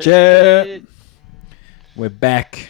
Chip. We're back.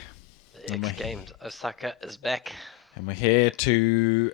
The X Games Osaka is back. And we're here to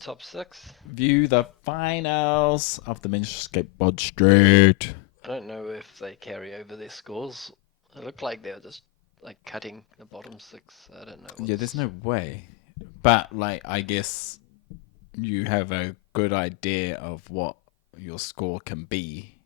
Top 6. view the finals of the men's skateboard street. I don't know if they carry over their scores. It looked like they were just like cutting the bottom 6. I don't know. Yeah, there's no way. But like, I guess you have a good idea of what your score can be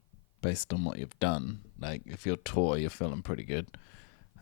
based on what you've done. Like, if you're tour, you're feeling pretty good.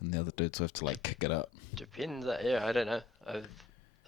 And the other dudes have to like kick it up. Depends. Yeah, I don't know.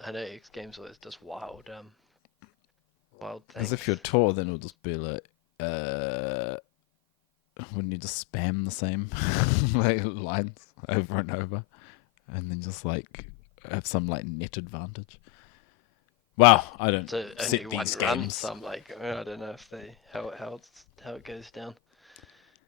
I know X Games was just wild. Wild things. Because if you're tour, then it'll just be like, wouldn't you just spam the same like lines over and over, and then just like have some like net advantage? Well, I don't so set only these one run, games. so I'm like, I don't know if they how it goes down.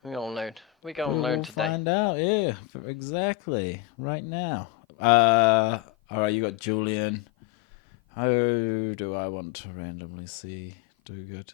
We're gonna learn. We're gonna learn today. Find out, yeah, exactly. Right now. All right, you got Julian. How do I want to randomly see do good?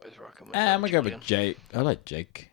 Always rocking with I'm gonna go Julian. with Jake. I like Jake.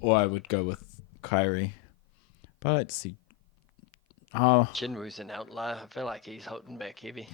Or I would go with Kyrie. But I like to see. Oh, Jinwoo's an outlier. I feel like he's holding back heavy.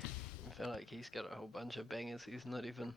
I feel like he's got a whole bunch of bangers. He's not even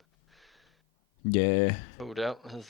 yeah. pulled out. His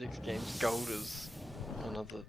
X Games gold is one of the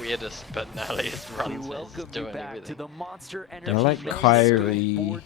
weirdest but gnarliest runs. He's doing everything. I like Kyrie,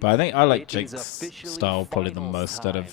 but I think I like Jake's style probably the most out of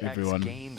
everyone in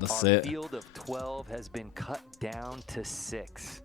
the set. Our field of 12 has been cut down to 6.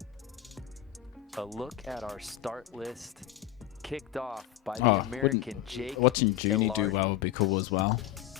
A look at our start list, kicked off by the American Jake. Watching Junie do well would be cool as well.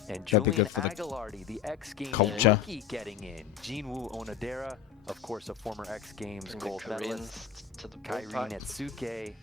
And That'd be Julian good for the Aguilardi, the X Games culture. rookie, getting in. Jinwoo Onodera, of course, a former X Games gold medalist. To the Kairi Netsuke,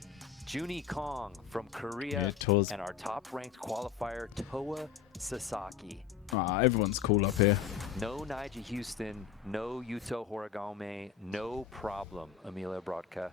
Junie Kong from Korea, and our top-ranked qualifier, Toa Sasaki. Everyone's cool up here. No Nigel Houston, no Yuto Horigome, no problem, Emilia Brodka.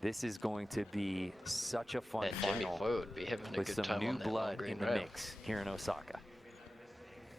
This is going to be such a fun final would be having a with good some time new on that blood long in the rail. mix here in Osaka.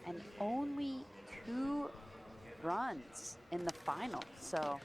And only 2 runs in the final, so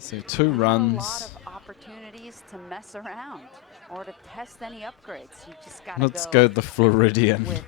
2 runs. a lot of opportunities to mess around or to test any upgrades. You just gotta Let's go the Floridian. with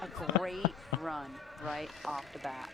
a great run right off the bat.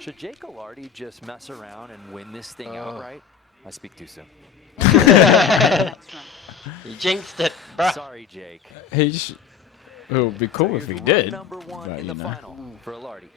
Should Jake Aguilardi just mess around and win this thing outright? I speak too soon. Next run. You jinxed it, bruh. Sorry, Jake. It would be cool if he did. Number 1 But, in you the know. final for Aguilardi.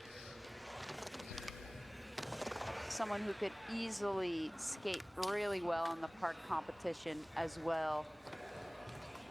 Someone who could easily skate really well in the park competition as well,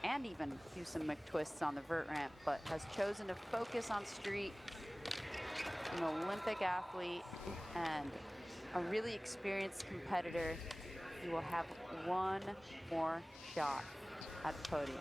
and even do some McTwists on the vert ramp, but has chosen to focus on street. An Olympic athlete and a really experienced competitor. He will have one more shot at the podium.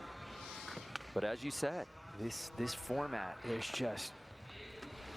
But as you said, this format, there's just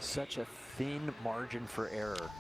such a thin margin for error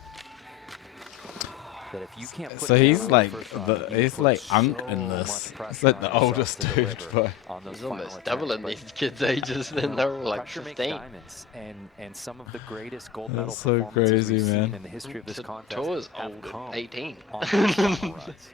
that if you can't put So he's down like the first round, you he's put like so Unk in much this. pressure He's like on the yourself oldest to dude, deliver but on those He's final almost attempts. doubling But these kids' ages, and they're all like pressure makes 15. diamonds, and some of the greatest gold medal That's so performances crazy, we've man. seen in the history of this contest Toa's have old come at 18. on those final runs.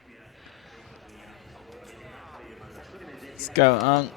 let's go, Unk.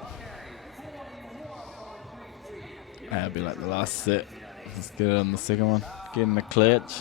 That'll be like the last set. Let's get it on the second one. Get in the clutch.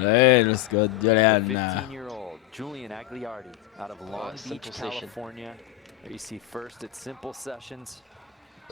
Hey, let's go, Julian. 15-year-old Julian Aguilardi out of Long Beach, Simple Session. California. There you see first at Simple Sessions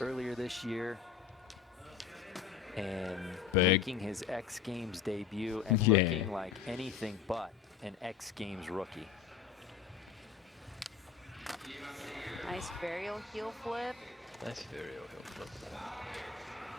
earlier this year. And making his X Games debut and looking like anything but an X Games rookie. Nice varial heel flip. Nice varial heel flip.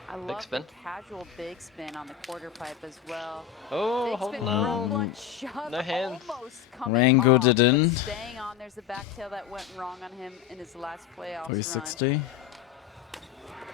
I Big love spin. the casual big spin on the quarter pipe as well. Oh, Big hold spin, on. front one shove, No hands. almost coming Wrangled off, it in. but staying on. There's the back tail that went wrong on him in his last playoffs 360. run.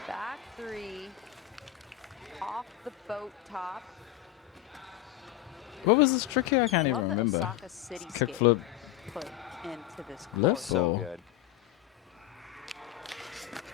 Back 3 off the boat top. What was this trick here? I can't Love even that remember. Osaka city Kickflip. put into this Left course. So ball. good.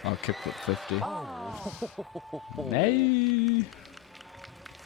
I'll kick with 50. Oh, Nay.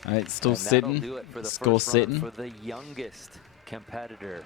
Alright, still And that'll sitting. do it for the Score first run sitting. for the youngest competitor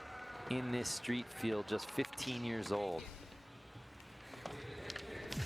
in this street field, just 15 years old.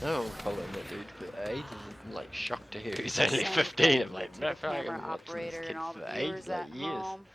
Oh, following that dude for ages. I'm like shocked to hear he's same only thing 15. I'm to like, the no, I camera haven't watched this operator kid and all for the ages, viewers at like years. home.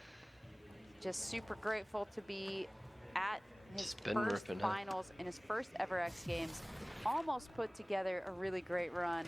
Just super grateful to be at his Spin first ripping, huh? finals in his first ever X Games. Almost put together a really great run.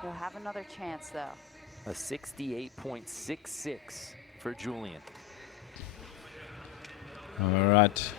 He'll have another chance though. A 68.66 for Julian. Alright.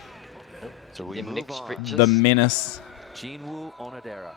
So we Them move Nick's on. riches. The menace. Jinwoo Onodera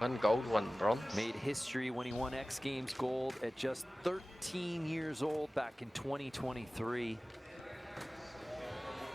One gold, one bronze. made history when he won X Games gold at just 13 years old back in 2023.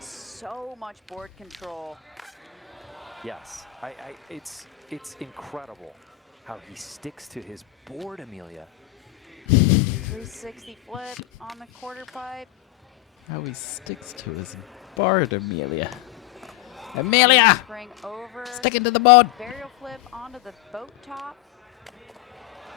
So much board control. Yes, it's incredible how he sticks to his board, Amelia. 360 flip on the quarter pipe. How he sticks to his board, Amelia. Amelia! Spring over. Stick into the board! Burial flip onto the boat top.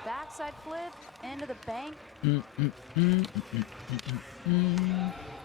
Backside flip into the bank.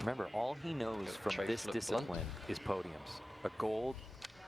Remember, all he knows from Tray this flip discipline blunt. is podiums. A gold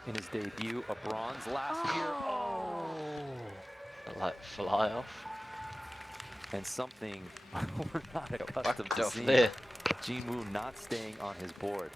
in his debut, a bronze last year. Oh! Like fly off. And something we're not Got accustomed backed to off seeing. there. Jinwoo not staying on his board.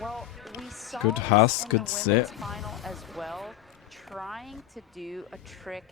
Well, we saw Good this Huss, in good the sit. women's final as well, trying to do a trick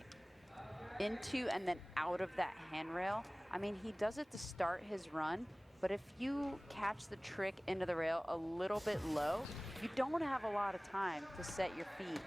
into and then out of that handrail. I mean, he does it to start his run, but if you catch the trick into the rail a little bit low, you don't have a lot of time to set your feet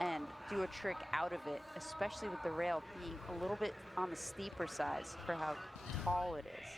and do a trick out of it, especially with the rail being a little bit on the steeper side for how tall it is.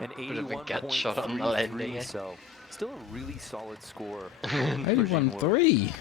An Bit of a gut shot on the landing, 81.33, eh? so still a really solid score. for Jinwoo. 81-3.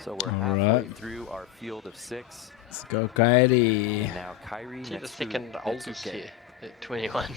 So we're All halfway right. through our field of 6. Let's go, Kairi. And now Kairi See the next second to oldest Netsuke. here at 21.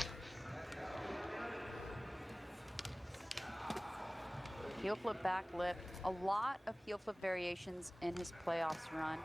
Heel flip, back lip. A lot of heel flip variations in his playoffs run.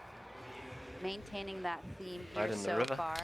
Maintaining that theme here Right in the so river. far.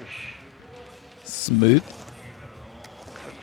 Oosh. Smooth.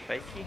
Quick fakey.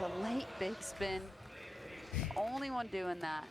The late big spin. The only one doing that.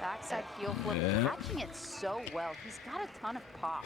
Backside heel flip, Yeah. catching it so well. He's got a ton of pop.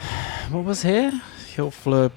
What was here? Heel flip.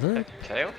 Look. Tail.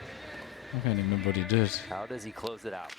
I can't even remember what he did. How does he close it out?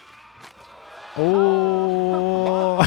Oh. Wow,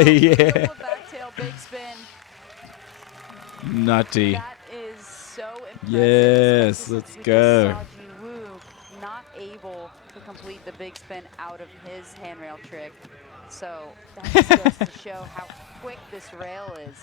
Yeah. heel flip, back tail, big spin. Nutty. That is so impressive. Yes, especially let's since we go. just saw Jinwoo not able to complete the big spin out of his handrail trick. So that just goes to show how quick this rail is.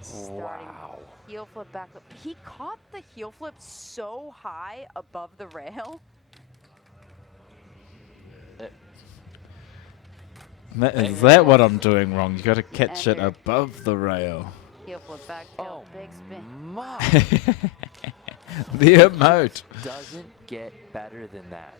Starting Wow. heel flip, back flip. He caught the heel flip so high above the rail. Is that what I'm doing wrong? You gotta catch it Ender. above the rail. Heel flip, back tail, big spin. My. The emote. Doesn't get better than that.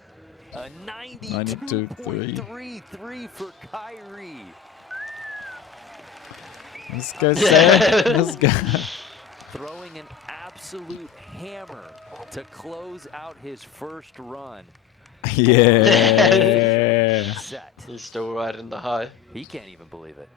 A 92.33. 92.33 for Kairi. Let's go, Sam. Let's go. Throwing an absolute hammer to close out his first run. Yeah. Set. He's still right in the high. He can't even believe it.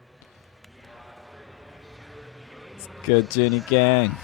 Good, Jenny Gang.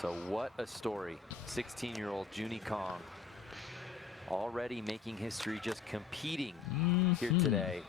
So what a story. 16-year-old Junie Kong already making history, just competing here today.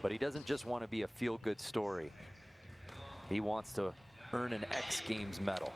But he doesn't just want to be a feel-good story. He wants to earn an X Games medal.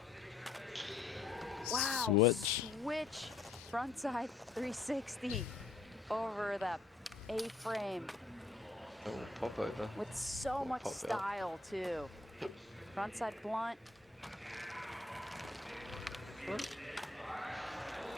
Wow, Switch. switch frontside 360 over that A-frame Oh, pop over. with so Or much pop out. style too. Frontside blunt.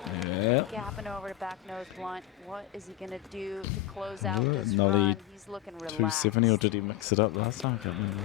Yeah. Gapping over to back nose blunt. What is he gonna do to close out this Nollie run? He's looking relaxed. 270, or did he mix it up last time? I can't remember.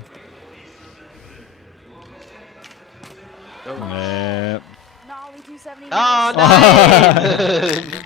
Yeah. Nollie 270. Oh, nose. nice!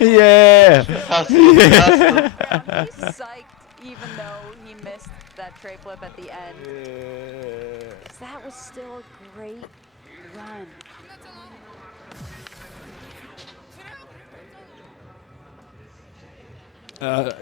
Yeah. Hustle, hustle. Down. He's psyched even though he missed that tray flip at the end. 'Cause that was still a great run.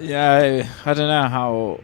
Yeah, I don't know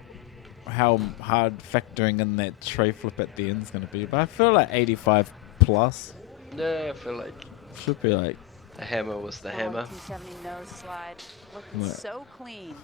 how hard factoring in that tray flip at the end is going to be, but I feel like 85 plus Yeah, I feel like should be like. the hammer was the hammer. 270 nose slide. Looking What? so clean.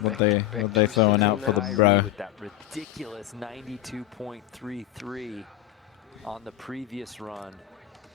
What they throwing out for the Kyrie bro? with that ridiculous 92.33 on the previous run.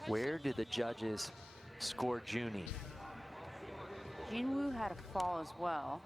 Where did the judges score Junie? Jinwoo had a fall as well.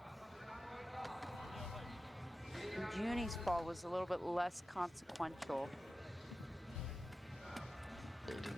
And Junie's fall was a little bit less consequential.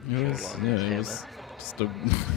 It was just a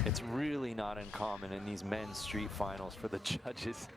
It's really not uncommon in these men's street finals for the judges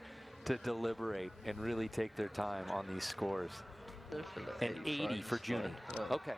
to deliberate and really take their time on these scores. An 80 for Junie. Okay.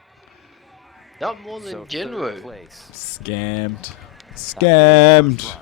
Not more than So third Jinwoo. place. scammed. Scammed.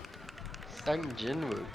Sang Jinwoo.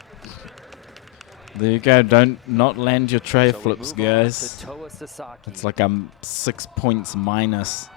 There you go. Don't not land your tray So we flips, move on guys. to Toa Sasaki, It's like 6 points minus.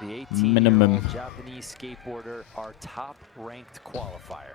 the 18-year-old minimum. Japanese skateboarder, our top-ranked qualifier.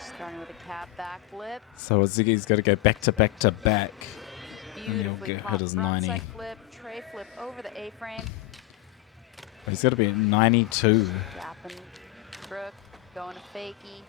Starting with a cab back flip. So Ziggy's got to go back to back to back. he'll Beautifully get hit caught as frontside 90. flip, tray flip over the A-frame. He's got to be at 92. Gapping crook, going to fakie.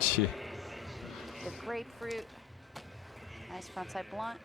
Shit. The grapefruit. Nice frontside blunt.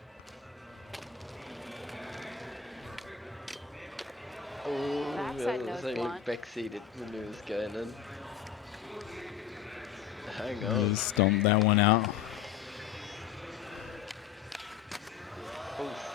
Oh, Backside that nose was like blunt. backseated when it was going in. Hang on. Just stomp that one out. Oof.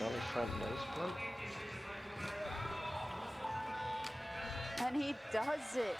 Nollie front nose blunt. And he does it.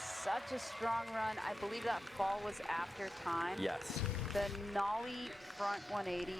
Such a strong run. I believe that fall was after time. Yes. The nollie front 180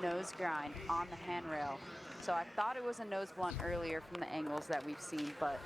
nose grind on the handrail. So I thought it was a nose blunt earlier from the angles that we've seen, but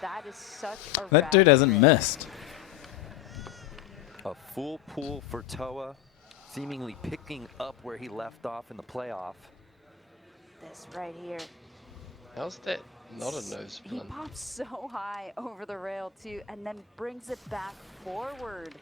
that is such a That dude rad hasn't trick. missed. A full pool for Toa, seemingly picking up where he left off in the playoff. This right here. How's that not a nose He blunt? pops so high over the rail too, and then brings it back forward.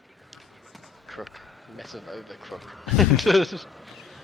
Crook. Massive over crook.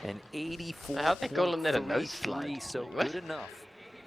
An 84. How'd they call him that a nose slide? So What? good enough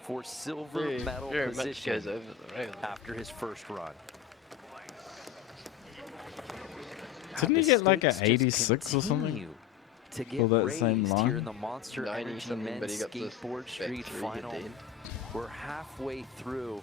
for silver very medal very much position goes over the rail. after his first run. Didn't he The get like a stakes just 86 or something? continue to get For that same raised line? here in the Monster 90 Energy something, but he Men's got this Skateboard back Street three at Final. the end. We're halfway through.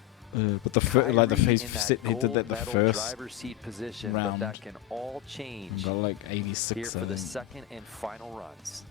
But the like the Kyrie face in that set, he did that the gold medal first driver's seat position, round. but that can all and change got like here 86. for I the think. second and final runs.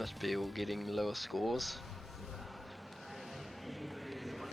Must be all getting lower scores.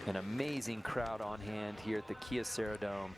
An amazing crowd on hand here at the Kia Dome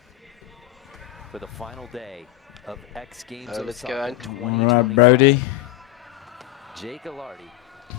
for the final day of X Games Let's Osaka go. 2025. All right, Brody. Jake Alardi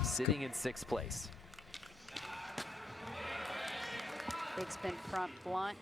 sitting in 6th place. Big spin front blunt.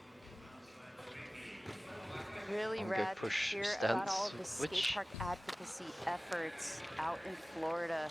Really Some rad good to push hear about all stunts, of the skate which- park advocacy efforts out in Florida.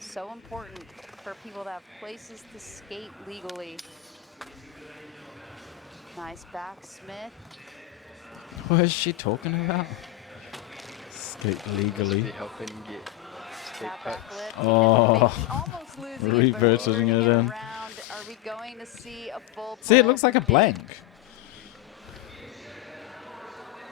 So important for people to have places to skate legally. Nice back, Smith. What is she talking about? Skate Must be legally. helping get skate Tap back parks. lip. Oh. Almost losing it, but Reverting turning it in. around. Are we going to see a full See, it pull looks like a from Jake? blank.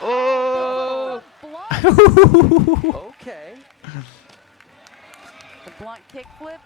Oh! Blunt. Okay. The blunt kick flip.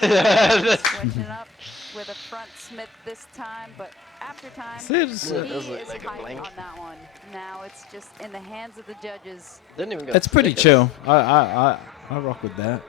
That's Switching up with a front Smith this time, but After time, See, it's, Yeah, it he does look is like a hyped blank. on that one. Now it's just in the hands of the judges. Didn't even go it's pretty stickers. chill. I rock with that.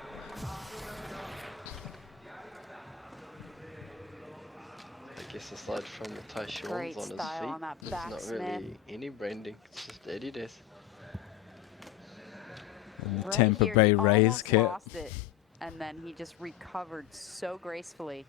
I guess aside from the Tyshawn's Great on his style feet, on that there's not backsmith. really any branding. It's just Eddie Death. And the Right Tampa here, Bay he Rays almost kit. lost it, and then he just recovered so gracefully.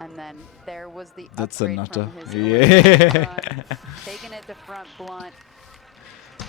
And then there was the That's a upgrade nutter. from his Yeah. original front, taking it to front blunt.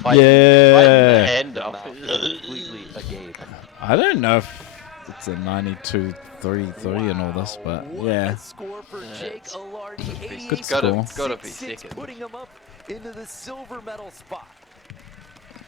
Biting the Yeah. hand The off. mouth completely agape. I don't know if it's a 92-3-3 and all this, but What yeah. a score for Yeah, Jake it's Alardi. 88 Good score. Gotta be 6, second. putting him up into the silver medal spot.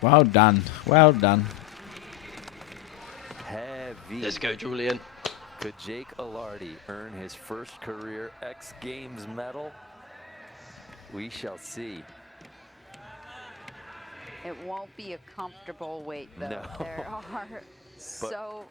Well done. Well done. Heavy. Let's go, Julian. Could Jake Alardi earn his first career X Games medal? We shall see. It won't be a comfortable weight, though. No. There are so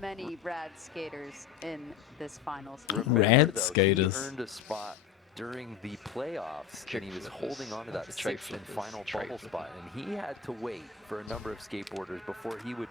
many rad skaters in this finals. Remember, Rad though, skaters. He earned a spot during the playoffs, and he was Kick holding flippers, on to that the tray sixth and flippers, final tray bubble spot, and he had to wait for a number of skateboarders before he would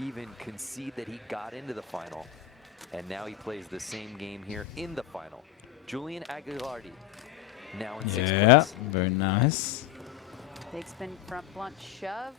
even concede that he got into the final. And now he plays the same game here in the final. Julian Aguilardi, now in sixth Yeah. place. Very nice. Big spin front blunt shove.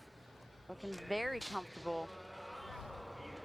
Looking very comfortable.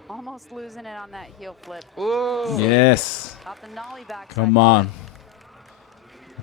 Almost losing it on that heel flip. Whoa. Yes. Got the nollie back. Come on.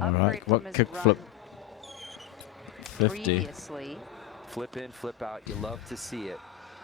All Upgrade right. from What his kick run flip? 50. previously. Flip in, flip out. You love to see it.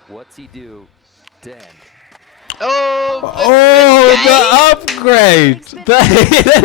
What's he do? Den. Oh, Oh, the upgrade!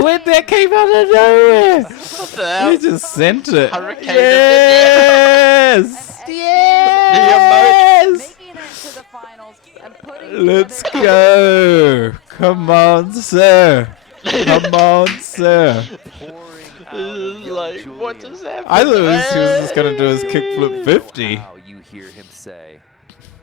When that came out of nowhere! what the hell? He just sent it. Hurricane of Yes! And Yes! making it to the finals and putting Let's together- go! Come on, sir! Come on, sir! Pouring out This of is young like, what Julian. just happened? I thought he was just gonna do his kickflip 50. How you hear him say,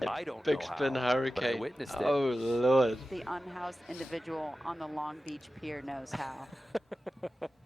I don't Big know spin how, but I hurricane. witnessed it. Oh, Lord. The unhoused individual on the Long Beach Pier knows how.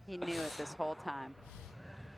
He knew it this whole time.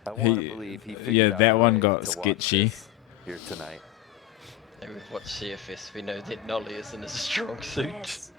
I want to He- believe he figured yeah, out that a one way got to watch sketchy. this here tonight. Hey, we've watched CFS. We know that Nolly isn't a strong suit. Yes.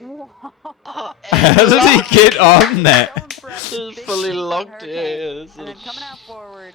Whoa. How did he get on that? So impressed. It's Big fully sink on locked, Hurricane. yeah, it's And then a- coming out forward.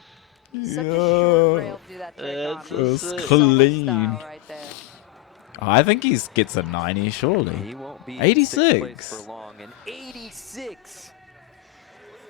Such a Yo. short rail to do that trick That's on. a It was sick. So much clean. style right there. I think he gets a 90, surely. He won't be in 86. sixth place for long. And 86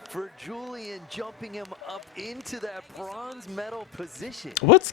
for Julian, jumping him up into that bronze medal position. What's...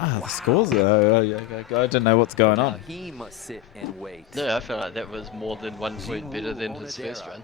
Ah, the scores are... I don't know what's going Now on. he must sit and wait. No, I feel like that was more than 1 point better than his first Onodera. run.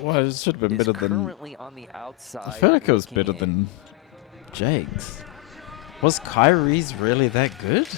Well, it should have been Is better than... currently on the outside. I feel like it was looking better in. than Jake's. Was Kyrie's really that good?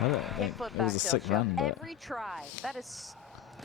I don't think Kickflip it was a back sick tail run, shove. but Every try. That is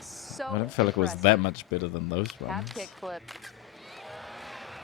so I don't feel like it was that impressive. much better than those Half runs. kickflip.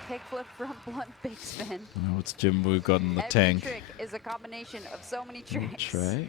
Kickflip front blunt big spin. Oh, what's Jim Woo got in the Every tank? trick is a combination of so many tricks. Tray.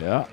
Yeah.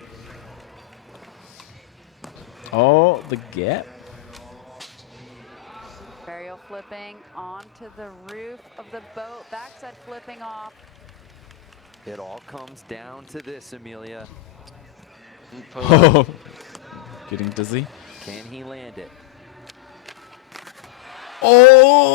Oh, the gap. Burial flipping onto the roof of the boat. Backside flipping off. It all comes down to this, Amelia. Oh, getting dizzy. Can he land it?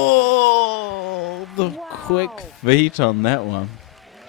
Oh, the quick Wow. feet on that one.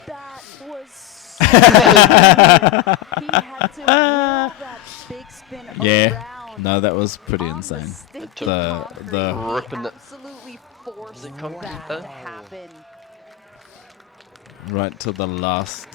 That was so He had to wheel that big spin Yeah. around. No, that was pretty on insane. sticky The- concrete. the- He Ripping it. absolutely forced it concrete that though? to happen. Right to the last.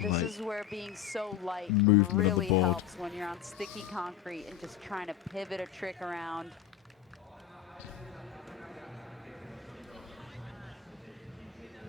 This Like, is where being so light movement of the really board. helps when you're on sticky concrete and just trying to pivot a trick around.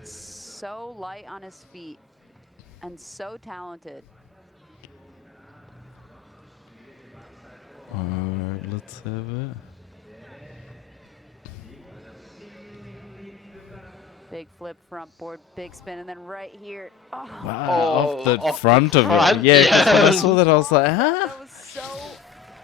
So light on his feet and so talented. Alright, let's have it. big flip, front board, big spin, and then right here. Oh, Wow, Oh, off the off the front of it. front, Yeah, 'cause when I yeah. saw that, I was like, huh? that was so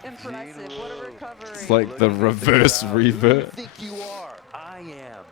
impressive. What a recovery. It's like the Looking at reverse crowd. Who do you revert. think you are? I am.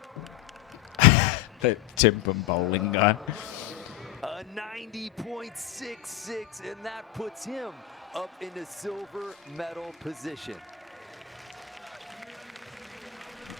That Timber bowling guy. A 90.66, and that puts him up into silver medal position.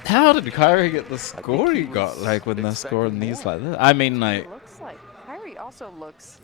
How did Kyrie get the score he he got? was Like when they're scoring expecting these more. like that. I mean, like. It looks like Kyrie also looks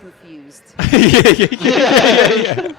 confused. yeah.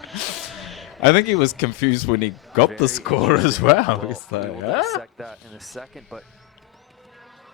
I think he was confused when he got the Very score as interesting. well. He's We like, will ah. dissect that in a second, but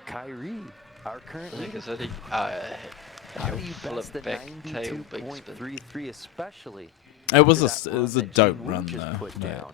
Kyrie, our current Like I leader, said, how do you flip best the back tail big spin. 92.33 especially? It was after that it was a run that dope Gene Wu run just though. put Like, down?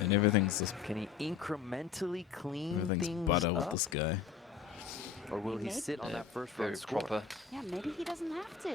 and everything's just Can he incrementally clean everything's things butter with up? this guy. Or will he Maybe. sit on Yeah, that first very run score? proper. Yeah, maybe he doesn't have to.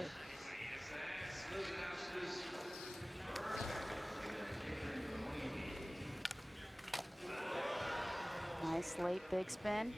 Nice late big spin.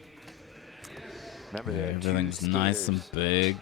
Remember, Yeah, there are two everything's nice and skaters big.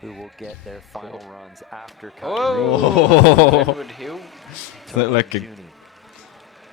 who will get their final runs after Kyrie. Oh, inward heel. Is that like a Juni.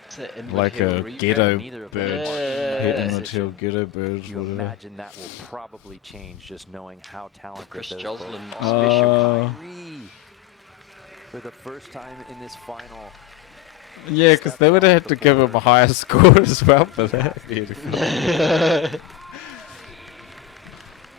It's an inward like heel a reverb. ghetto Neither of them bird? are in that Hitting Yeah. with position. your ghetto birds, You whatever. imagine that will probably change just knowing how talented Chris those Joslin both are. Uh, Kyrie, for the first time in this final. Yeah, because they would have had to give him a higher score as well for that.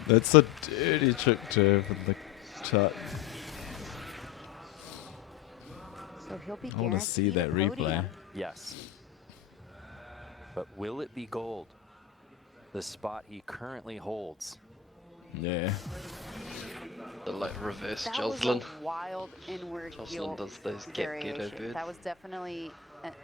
That's a dirty trick to have in the chart. So he'll be I want to see that guaranteed a replay. podium. Yes. But will it be gold? The spot he currently holds. Yeah. The like reverse That Joslin. was a wild inward Joslin heel does those get ghetto variation. birds. That was definitely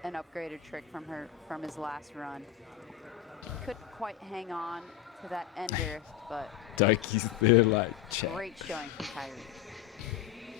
an upgraded trick from his last run. Couldn't quite hang on to that ender, but Doki's there like, check. great showing from Kyrie.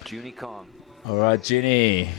Juni Kong All right, Ginny.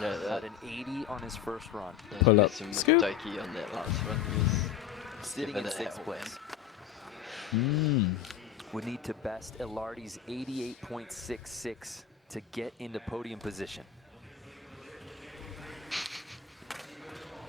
Yeah, had that an 80 on his first run, Pull up. messing with Scoop. Doki on that last run. He was sitting giving in it sixth hell, place. Would need to best Ilardi's 88.66 to get into podium position.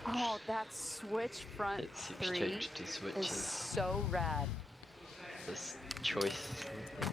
Oh, that switch front It's three exchanged to is switches. so rad. This choice.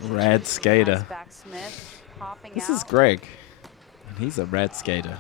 Rad Nice skater. back Smith, popping This out. is Greg. And he's a rad skater.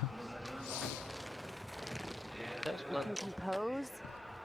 That's blunt. And composed,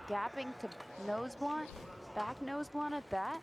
gapping to nose blunt, back nose blunt at that.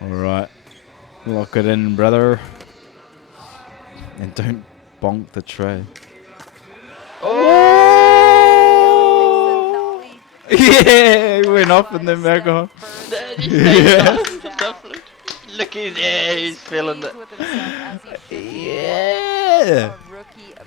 All right. Lock it in, brother. And don't bonk the tray. Oh! Yeah, he went off and then back on. Yeah. Look at there, he's feeling it. Yeah.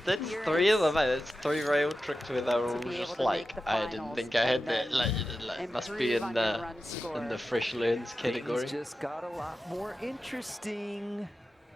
That's three of them, mate. That's three rail tricks where they were all be able just to like, make the I didn't finals think I had and that. then Like must be improve in on your run score. the fresh learns category. Things just got a lot more interesting.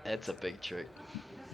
That's a big trick.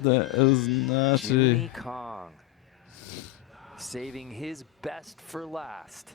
That is nasty. Juni Kong saving his best for last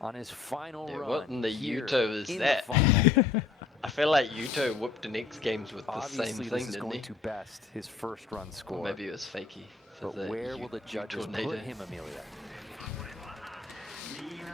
on his final Yeah, run. what in the here Yuto is in that? the final. I feel like Yuto whipped the X Games with the Obviously, same this thing, is didn't going he? to best his first run score. Or maybe it was fakey. For But the where will the judges Tornado. put him, Amelia?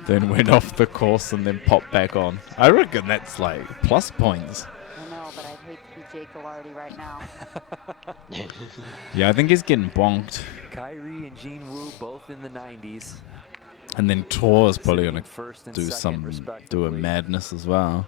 Then went off the course and then popped back on. I reckon that's like plus points. I know, but I'd hate to be Jake Ilardi right now. Yeah, I think he's getting bonked. Kyrie and Gene Wu both in the 90s. And then Tor is probably sitting going first to and do second, do a respectively. madness as well.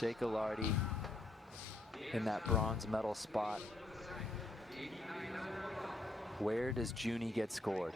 Jake Ilardi in that bronze medal spot. Where does Juni get scored?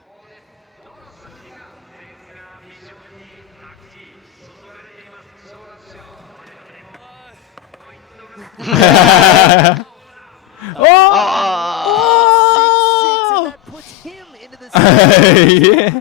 Oh! 6-6, and that puts him into the Yeah.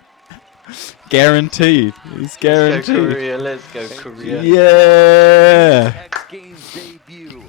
Guaranteed. He's Let's go guaranteed. Korea, let's go Korea. Yeah. X Games debut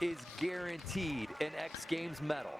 is guaranteed an X Games medal.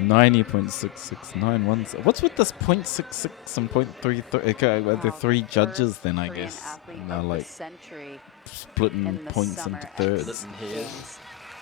90.6691. What's with this 0.66 and 0.33? Okay, well, the Wow, three judges first then, I Korean guess. athlete And they're of the like century splitting in the points summer into X thirds. Splitting hairs. Games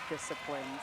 disciplines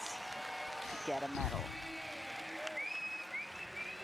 to get a medal.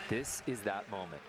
This is that moment.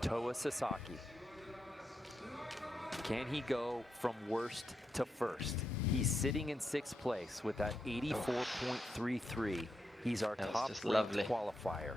Toa Sasaki. Can he go from worst to first? He's sitting in 6th place with that 84.33. He's our That was just top-ranked lovely. qualifier.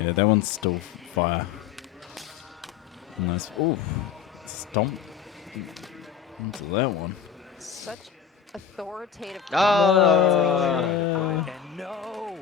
Yeah, that one's still fire. Nice. Ooh, stomp into that one. Such authoritative Ah! commentating. And no!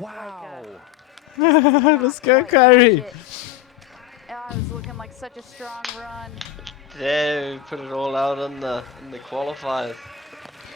Wow! Let's go, Kyrie. It was looking like such a strong run. There, we put it all out in the qualifiers.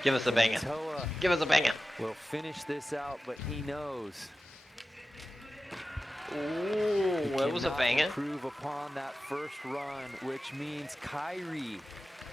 Give us a banger. Toa Give us a banger. will finish this out, but he knows. Ooh, that was a Cannot banger. improve upon that first run, which means Kairi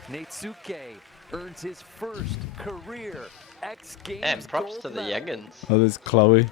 Neitsuke earns his first career X Games And props gold to the medal. youngins. Oh, there's Chloe.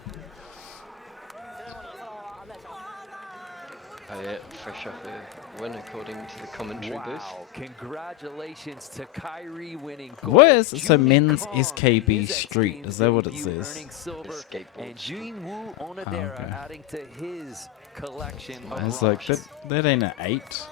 Oh yeah, fresh off a win according to the commentary booth. Wow, congratulations to Kairi winning gold. What is it? So Junie men's Kong SKB in his X Street, Games is that what it debut, says? earning silver, Skateboard and Street. Junwoo Onodera okay. adding to his collection I I of was like, rocks. that ain't an 8.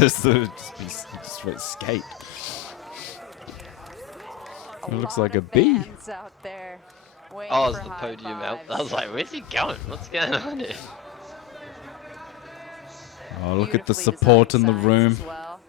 This would just be straight skate. It looks like a B. Fans out there waiting Oh, is for the high podium out? I fives. was like, where's he going? What's going on here? Oh, look at the Beautifully support in designed the signs room. as well.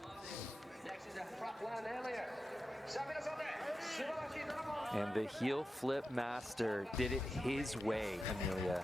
And the heel flip master did it his way, Amelia.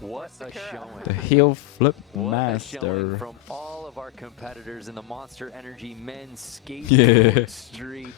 What a showing. The heel flip What a showing master. from all of our competitors in the Monster Energy men's skateboard Yeah. street.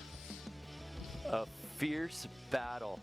A fierce battle.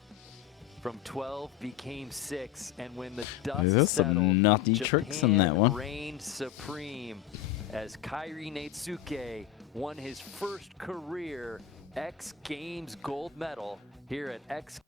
From 12 became 6, and when the dust there's some settled, nutty tricks in that Japan one. reigned supreme as Kairi Neitsuke won his first career X Games gold medal here at X.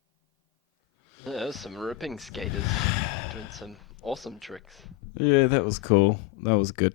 Yeah, there's some ripping skaters doing some awesome tricks. Yeah, that was cool. That was good.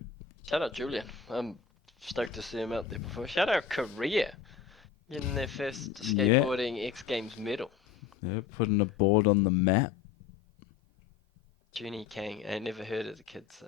Shout out Julian. I'm stoked to see him out there before. Shout out Korea. Getting their first Yeah. skateboarding X Games medal. Yeah, putting a board on the map. Junie Kang. I never heard of the kid, so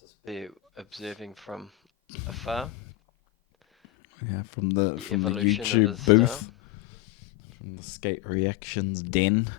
just be observing from afar. Yeah, from the evolution of YouTube his booth, style. from the Skate Reactions den.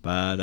But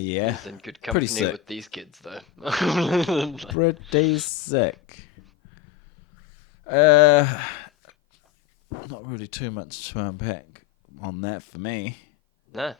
yeah, He's in good pretty company sick. with these kids, though. Pretty sick. Not really too much to unpack on that for me. Nah.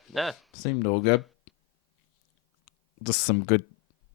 Seemed all good. Just some good,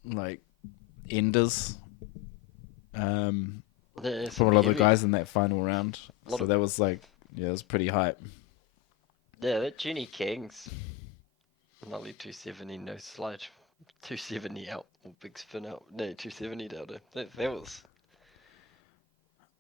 like, enders. There's For a lot of the heavy- guys in that final round. Lot So of- that was like, yeah, it was pretty hype. Yeah, that Junie Kang's nearly 270 no slide. 270 out, or big spin out. No, 270 down there.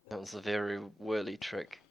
That was a very whirly trick.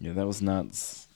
Yeah, that was nuts.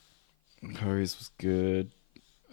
Curry's was good.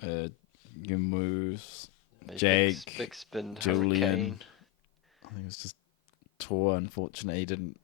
Your moves. Big- Jake, big spin, Julian. hurricane. I think it was just Tor. Unfortunately, he didn't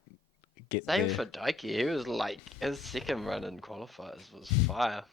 get Same there. for Daiki. He was like his second run in qualifiers was fire.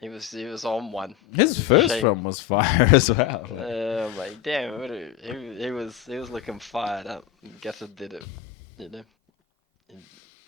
He was on one. His first Shame. run was fire as well. Like damn, he was looking fired up. Gutted did it, you know.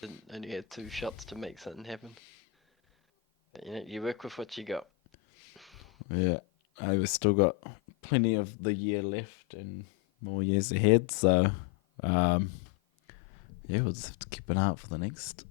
He only had 2 shots to make something happen. But, you know, you work with what you got. Yeah, I've still got plenty of the year left and more years ahead. So, yeah, we'll just have to keep an eye out for the next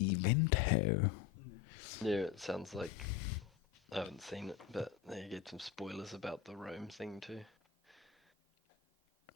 evento. Yeah, it sounds like I haven't seen it, but they get some spoilers about the Rome thing too.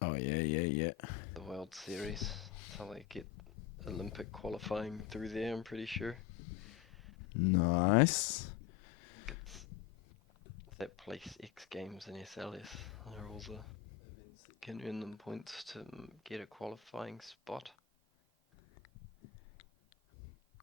Oh yeah. The World Series. That's how they get Olympic qualifying through there, I'm pretty sure. Nice. It's that place X Games and SLS. They're all the can earn them points to get a qualifying spot.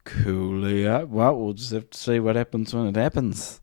Coolio. Well, we'll just have to see what happens when it happens.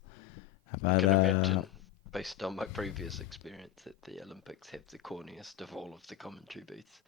I can imagine, based on my previous experience, that the Olympics have the corniest of all of the commentary booths.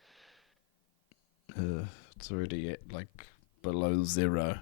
It's already at like below 0.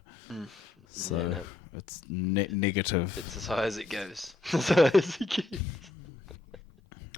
So Yeah, no, it's net negative. it's as high as it goes. As high as it gets.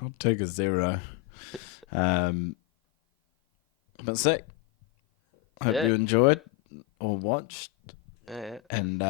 I'll take a 0. But sick. Hope Yeah. you enjoyed or watched. Yeah. And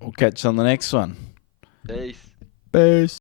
we'll catch you on the next one. Peace. Peace.